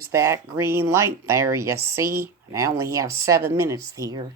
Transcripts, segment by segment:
There's that green light there, you see? And I only have 7 minutes here.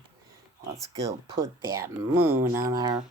Let's go put that moon on our...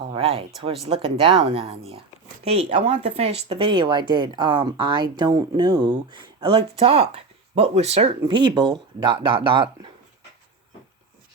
Alright, where's looking down on you? Hey, I want to finish the video I did. I don't know. I like to talk, but with certain people, ...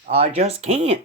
I just can't.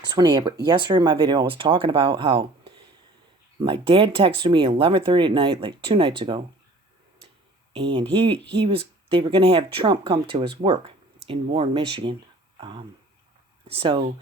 It's funny, yesterday in my video I was talking about how my dad texted me 11:30 at night, like 2 nights ago. And they were going to have Trump come to his work in Warren, Michigan. So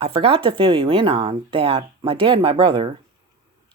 I forgot to fill you in on that. My dad and my brother,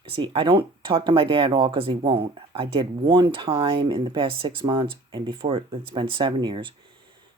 see, I don't talk to my dad at all because he won't. I did one time in the past 6 months, and before it's been 7 years.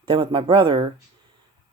Then with my brother,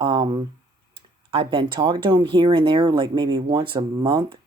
I've been talking to him here and there, like maybe once a month.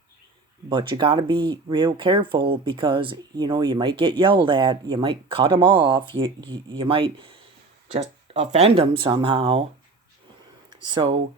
But you got to be real careful because, you might get yelled at. You might cut him off. You might just offend him somehow. So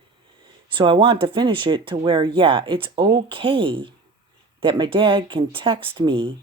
I want to finish it to where, yeah, it's okay that my dad can text me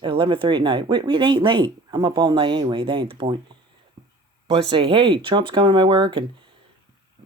at 11:30 at night. It ain't late. I'm up all night anyway. That ain't the point. But say, hey, Trump's coming to my work, and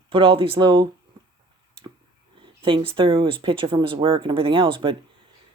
put all these little things through, his picture from his work and everything else. But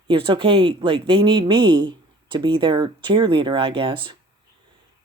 it's okay. Like, they need me to be their cheerleader, I guess.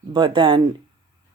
But then,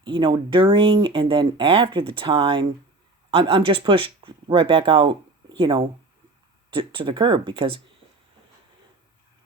during and then after the time, I'm just pushed right back out, to the curb because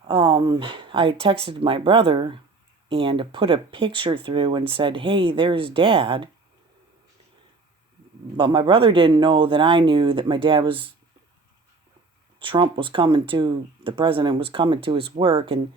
I texted my brother and put a picture through and said, hey, there's Dad. But my brother didn't know that I knew that Trump was coming to, the president was coming to his work, and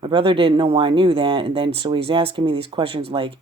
my brother didn't know why I knew that. And then so he's asking me these questions like,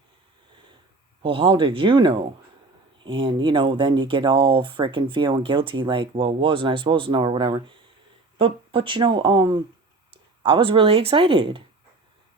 well, how did you know? And, then you get all frickin' feeling guilty, like, well, wasn't I supposed to know or whatever. But I was really excited.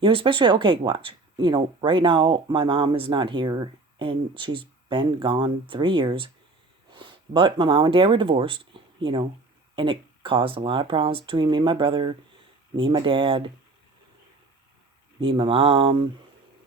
Especially, okay, watch. Right now, my mom is not here, and she's been gone 3 years. But my mom and dad were divorced, and it caused a lot of problems between me and my brother, me and my dad, me and my mom,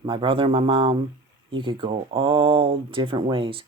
my brother and my mom. You could go all different ways.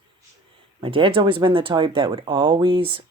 My dad's always been the type that would always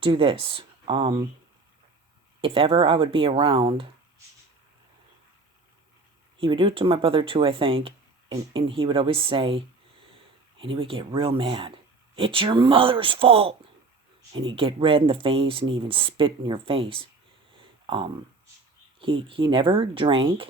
do this. If ever I would be around, he would do it to my brother too, I think. And he would always say, and he would get real mad, it's your mother's fault. And he'd get red in the face and even spit in your face. He never drank.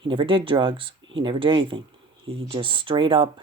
He never did drugs. He never did anything. He just straight up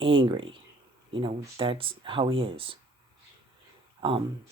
angry. That's how he is.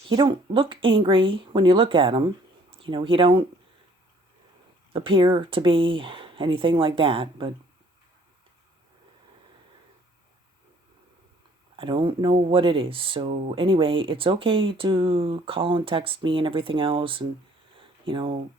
He don't look angry when you look at him. He don't appear to be anything like that, but I don't know what it is. So anyway, it's okay to call and text me and everything else. And,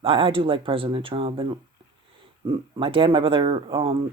I do like President Trump. And my dad and my brother,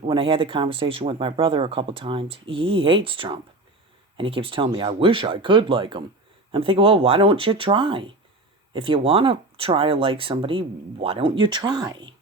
when I had the conversation with my brother a couple times, he hates Trump. And he keeps telling me, I wish I could like him. I'm thinking, well, why don't you try? If you want to try to like somebody, why don't you try?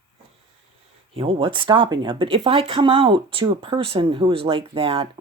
What's stopping you? But if I come out to a person who is like that,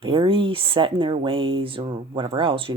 very set in their ways or whatever else,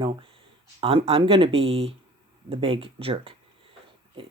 I'm going to be the big jerk.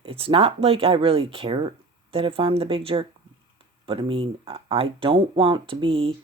It's not like I really care that if I'm the big jerk, but I mean, I don't want to be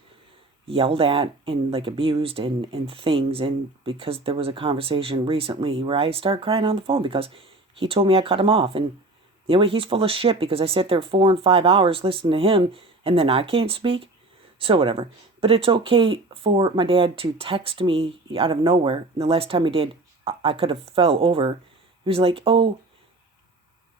yelled at and like abused and things. And because there was a conversation recently where I started crying on the phone because he told me I cut him off. And he's full of shit because I sat there 4 and 5 hours listening to him and then I can't speak. So whatever. But it's okay for my dad to text me out of nowhere. And the last time he did, I could have fell over. He was like, oh,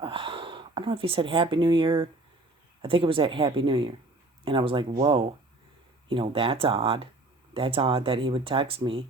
I don't know if he said Happy New Year. I think it was at Happy New Year. And I was like, whoa, that's odd. That's odd that he would text me.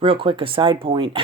Real quick, a side point.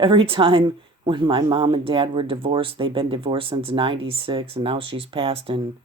Every time when my mom and dad were divorced, they've been divorced since 96, and now she's passed in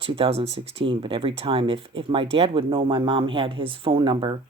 2016. But every time, if my dad would know my mom had his phone number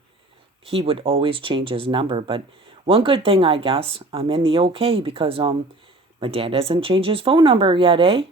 he would always change his number. But one good thing, I guess, I'm in the okay because my dad hasn't changed his phone number yet, eh?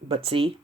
But see,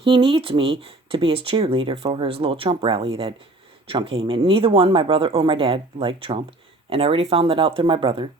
he needs me to be his cheerleader for his little Trump rally that Trump came in. Neither one, my brother or my dad, liked Trump, and I already found that out through my brother.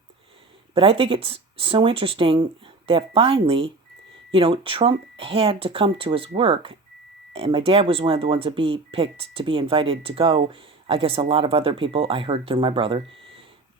But I think it's so interesting that finally, Trump had to come to his work, and my dad was one of the ones to be picked to be invited to go. I guess a lot of other people, I heard through my brother,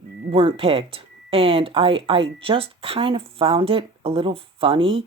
weren't picked. And I just kind of found it a little funny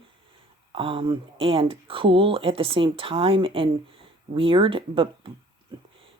and cool at the same time and weird, but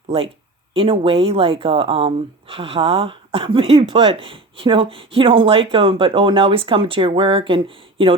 like in a way like a haha. I mean, but you don't like him, but oh, now he's coming to your work, and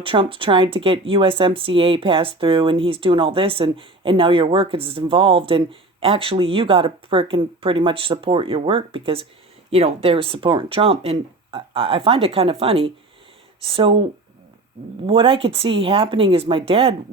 Trump's trying to get USMCA passed through, and he's doing all this, and now your work is involved, and actually you got to pretty much support your work because they're supporting Trump, and I find it kind of funny. So what I could see happening is my dad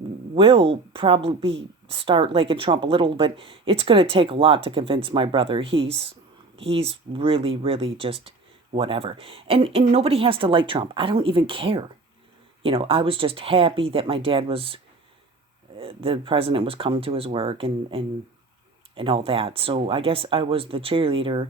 will probably start liking Trump a little, but it's going to take a lot to convince my brother. He's really, really just whatever. And nobody has to like Trump. I don't even care. I was just happy that my dad was the president was coming to his work and all that. So I guess I was the cheerleader.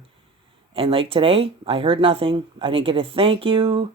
And like today, I heard nothing. I didn't get a thank you.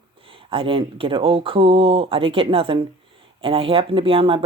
I didn't get an oh cool. I didn't get nothing. And I happened to be on my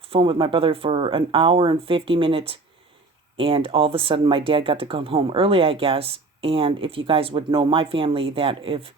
phone with my brother for an hour and 50 minutes. And all of a sudden my dad got to come home early, I guess. And if you guys would know my family, that if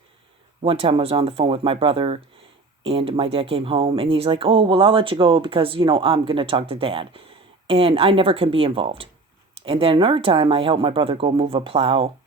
one time I was on the phone with my brother and my dad came home and he's like, oh, well, I'll let you go because, I'm going to talk to dad. And I never can be involved. And then another time I helped my brother go move a plow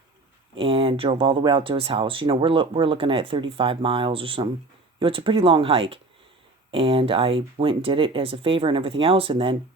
and drove all the way out to his house. We're looking at 35 miles or something. It's a pretty long hike. And I went and did it as a favor and everything else. And then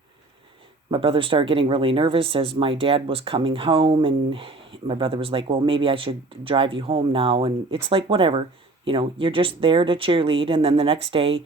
my brother started getting really nervous as my dad was coming home. And my brother was like, well, maybe I should drive you home now. And it's like, whatever. You're just there to cheerlead. And then the next day,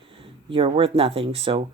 you're worth nothing. So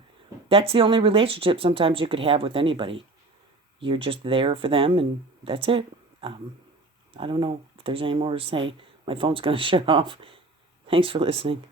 that's the only relationship sometimes you could have with anybody. You're just there for them, and that's it. I don't know if there's any more to say. My phone's going to shut off. Thanks for listening.